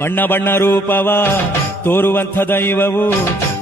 ಬಣ್ಣ ಬಣ್ಣ ರೂಪವ ತೋರುವಂಥ ದೈವವು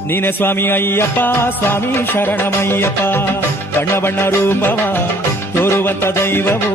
ನೀನೆ ಸ್ವಾಮಿ ಅಯ್ಯಪ್ಪ, ಸ್ವಾಮಿ ಶರಣಮಯ್ಯಪ್ಪ. ಬಣ್ಣ ಬಣ್ಣ ರೂಪವ ತೋರುವಂಥ ದೈವವು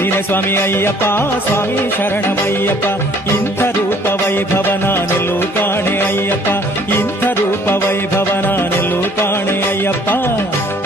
ನೀನೆ ಸ್ವಾಮಿ ಅಯ್ಯಪ್ಪ, ಸ್ವಾಮಿ ಶರಣಮಯ್ಯಪ್ಪ. ಇಂಥ ರೂಪ ವೈಭವ ನಾನೆಲ್ಲೂ ಕಾಣೆ ಅಯ್ಯಪ್ಪ, ಇಂಥ ರೂಪ ವೈಭವ ನಾನೆಲ್ಲೂ ಕಾಣೆ ಅಯ್ಯಪ್ಪ.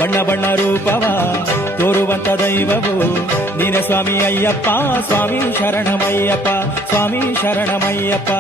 ಬಣ್ಣ ಬಣ್ಣ ರೂಪವ ತೋರುವಂಥ ದೈವವು ನೀನೆ ಸ್ವಾಮಿ ಅಯ್ಯಪ್ಪ, ಸ್ವಾಮಿ ಶರಣಮಯ್ಯಪ್ಪ, ಸ್ವಾಮಿ ಶರಣಮಯ್ಯಪ್ಪ.